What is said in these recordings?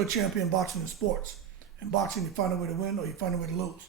hood champion boxing in sports. In boxing, you find a way to win or you find a way to lose.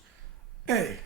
Hey,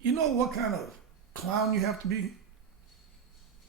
you know what kind of clown you have to be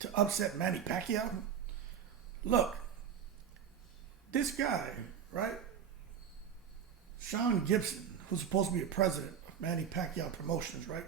to upset Manny Pacquiao? Look, this guy, right? Sean Gibson, who's supposed to be the president of Manny Pacquiao Promotions, right?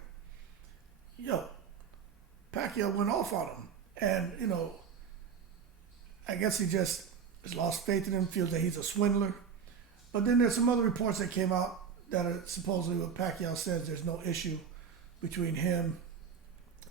Yo, Pacquiao went off on him. And, I guess he just has lost faith in him, feels that he's a swindler. But then there's some other reports that came out that are supposedly what Pacquiao says there's no issue between him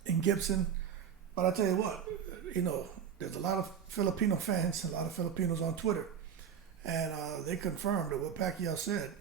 and Gibson. But I tell you what, there's a lot of Filipino fans, a lot of Filipinos on Twitter, and they confirmed that what Pacquiao said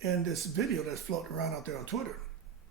in this video that's floating around out there on Twitter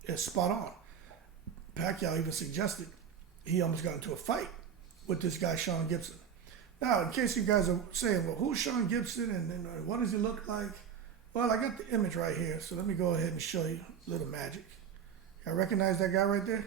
is spot on. Pacquiao even suggested he almost got into a fight with this guy, Sean Gibson. Now, in case you guys are saying, well, who's Sean Gibson and what does he look like? Well, I got the image right here, so let me go ahead and show you a little magic. Y'all recognize that guy right there?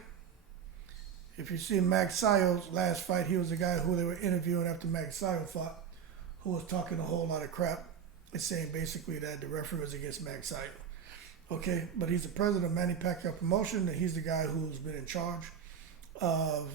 If you see Pacquiao's last fight, he was the guy who they were interviewing after Pacquiao fought, who was talking a whole lot of crap and saying basically that the referee was against Pacquiao. Okay, but he's the president of Manny Pacquiao Promotion, and he's the guy who's been in charge of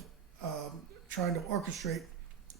trying to orchestrate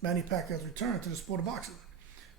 Manny Pacquiao's return to the sport of boxing.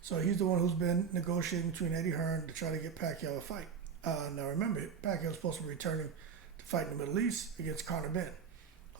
So he's the one who's been negotiating between Eddie Hearn to try to get Pacquiao a fight. Now remember, Pacquiao was supposed to be returning to fight in the Middle East against Conor Benn.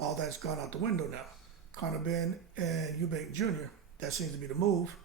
All that's gone out the window now. Conor Benn and Eubank Jr., that seems to be the move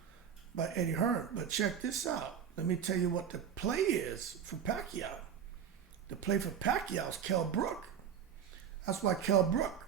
by Eddie Hearn. But check this out. Let me tell you what the play is for Pacquiao. The play for Pacquiao is Kell Brook. That's why Kell Brook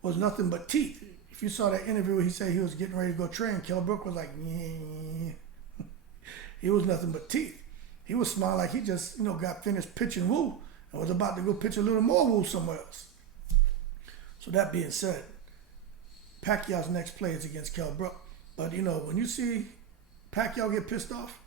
was nothing but teeth. If you saw that interview where he said he was getting ready to go train, Kell Brook was like, yeah. He was nothing but teeth. He was smiling like he just, got finished pitching woo and was about to go pitch a little more woo somewhere else. So that being said, Pacquiao's next play is against Kell Brook. But, when you see Pacquiao get pissed off,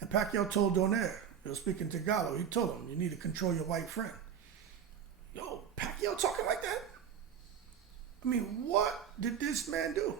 and Pacquiao told Donaire, speaking to Gallo, he told him, you need to control your white friend. Yo, Pacquiao talking like that? I mean, what did this man do?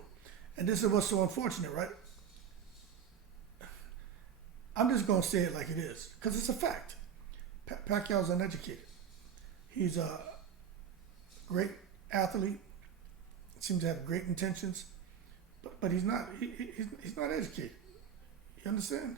And this is what's so unfortunate, right? I'm just going to say it like it is, because it's a fact. Pacquiao's uneducated. He's a great athlete, seems to have great intentions, but he's not he's not educated. You understand?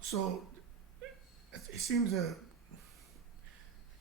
So it seems that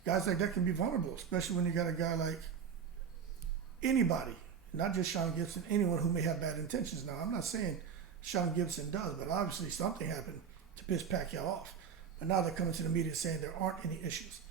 guys like that can be vulnerable, especially when you got a guy like anybody, not just Sean Gibson, anyone who may have bad intentions. Now, I'm not saying Sean Gibson does, but obviously something happened to piss Pacquiao off. But now they're coming to the media saying there aren't any issues.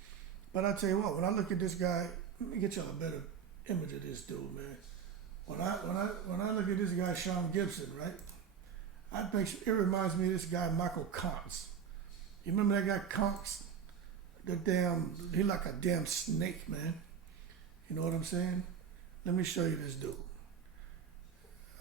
But I tell you what, when I look at this guy, let me get y'all a better image of this dude, man. When I look at this guy, Sean Gibson, right? It reminds me of this guy, Michael Conks. You remember that guy Conks? He like a damn snake, man. You know what I'm saying? Let me show you this dude.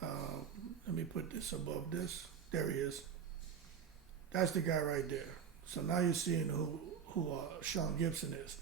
Let me put this above this. There he is. That's the guy right there. So now you're seeing who Sean Gibson is.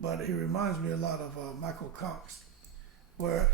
But he reminds me a lot of Michael Conks, where it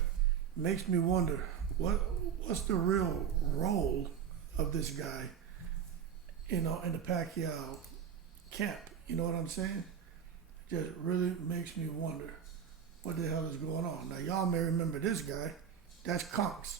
makes me wonder what's the real role of this guy, in the Pacquiao camp. You know what I'm saying? It just really makes me wonder what the hell is going on. Now, y'all may remember this guy. That's Conks.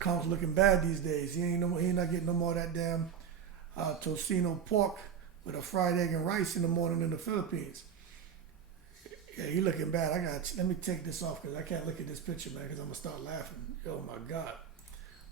Conks looking bad these days. He ain't not getting no more of that damn tocino pork with a fried egg and rice in the morning in the Philippines. Yeah, he looking bad. Let me take this off because I can't look at this picture, man, because I'm going to start laughing. Oh, my God.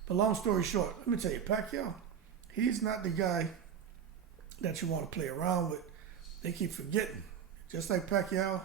But long story short, let me tell you, Pacquiao, he's not the guy that you want to play around with. They keep forgetting. Just like Pacquiao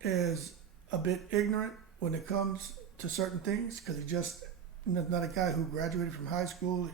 is a bit ignorant when it comes to certain things because he's just not a guy who graduated from high school.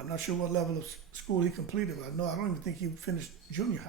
I'm not sure what level of school he completed, but I don't even think he finished junior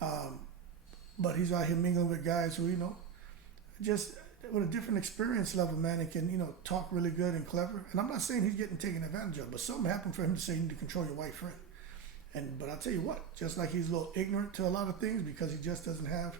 high. But he's out here mingling with guys who, just with a different experience level, man, and can, talk really good and clever. And I'm not saying he's getting taken advantage of, but something happened for him to say you need to control your white friend. But I'll tell you what, just like he's a little ignorant to a lot of things because he just doesn't have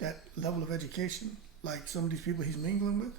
that level of education like some of these people he's mingling with,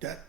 that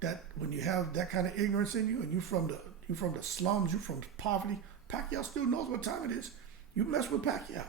that when you have that kind of ignorance in you, and you from the slums, you from poverty. Pacquiao still knows what time it is. You mess with Pacquiao,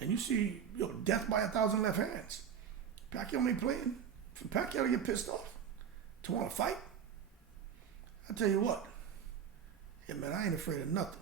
and you see death by 1,000 left hands. Pacquiao ain't playing. For Pacquiao to get pissed off, to want to fight, I tell you what, yeah man, I ain't afraid of nothing.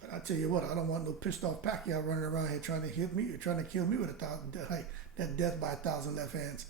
But I tell you what, I don't want no pissed off Pacquiao running around here trying to hit me or trying to kill me with that death by 1,000 left hands.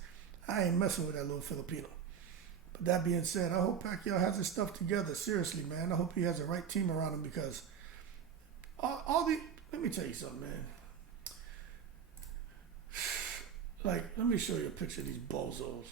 I ain't messing with that little Filipino. But that being said, I hope Pacquiao has his stuff together. Seriously, man. I hope he has the right team around him because let me tell you something, man. Like, let me show you a picture of these bozos.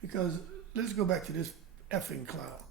Because let's go back to this effing clown.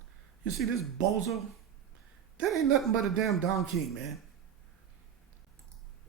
You see this bozo? That ain't nothing but a damn Don King, man.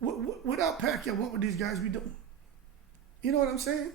Without Pacquiao, what would these guys be doing? You know what I'm saying?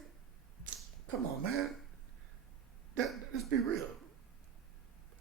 Come on, man. Let's be real.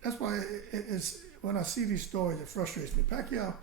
That's why it's when I see these stories, it frustrates me. Pacquiao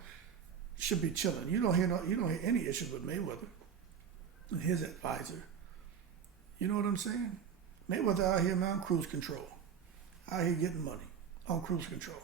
should be chilling. You don't hear any issues with Mayweather and his advisor. You know what I'm saying? Mayweather out here, man, on cruise control. Out here getting money on cruise control.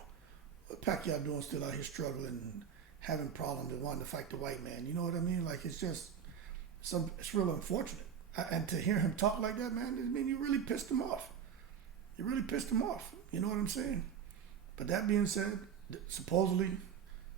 What Pacquiao doing still out here struggling and having problems and wanting to fight the white man? You know what I mean? Like, it's just it's real unfortunate. And to hear him talk like that, man, I mean, you really pissed him off. You really pissed him off. You know what I'm saying? But that being said, supposedly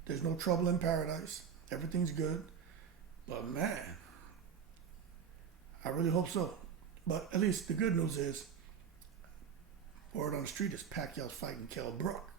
there's no trouble in paradise. Everything's good. But man, I really hope so. But at least the good news is, word on the street is Pacquiao's fighting Kell Brook.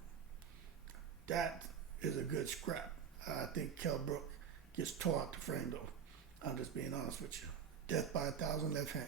That is a good scrap. I think Kell Brook gets tore out the frame though. I'm just being honest with you. Death by 1,000 left hands.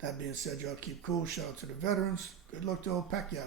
That being said, y'all keep cool. Shout out to the veterans. Good luck to old Pacquiao.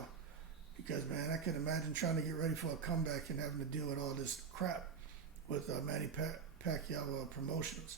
Because, man, I can imagine trying to get ready for a comeback and having to deal with all this crap with Manny Pacquiao promotions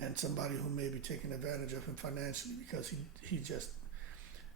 and somebody who may be taking advantage of him financially because he just...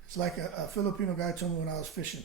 It's like a Filipino guy told me when I was fishing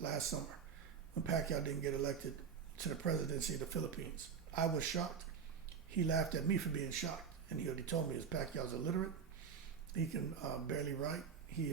last summer when Pacquiao didn't get elected to the presidency of the Philippines. I was shocked. He laughed at me for being shocked. And he told me Pacquiao's illiterate. He can barely write. He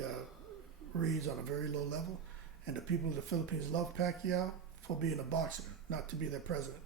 reads on a very low level. And the people of the Philippines love Pacquiao for being a boxer, not to be their president.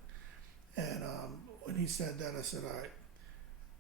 And when he said that, I said, all right,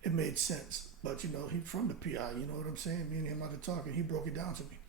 it made sense. But, he's from the PI, you know what I'm saying? Me and him had to talk, and he broke it down to me.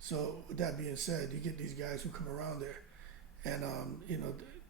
So with that being said, you get these guys who come around there, and,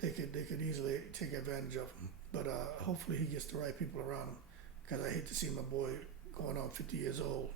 they could easily take advantage of him. But hopefully he gets the right people around him. Because I hate to see my boy going on 50 years old,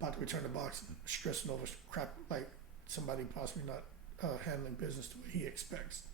about to return to boxing, stressing over crap like somebody possibly not handling business the way he expects.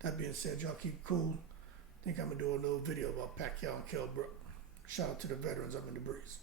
That being said, y'all keep cool. I think I'm going to do a little video about Pacquiao and Kell Brook. Shout out to the veterans. I'm in the breeze.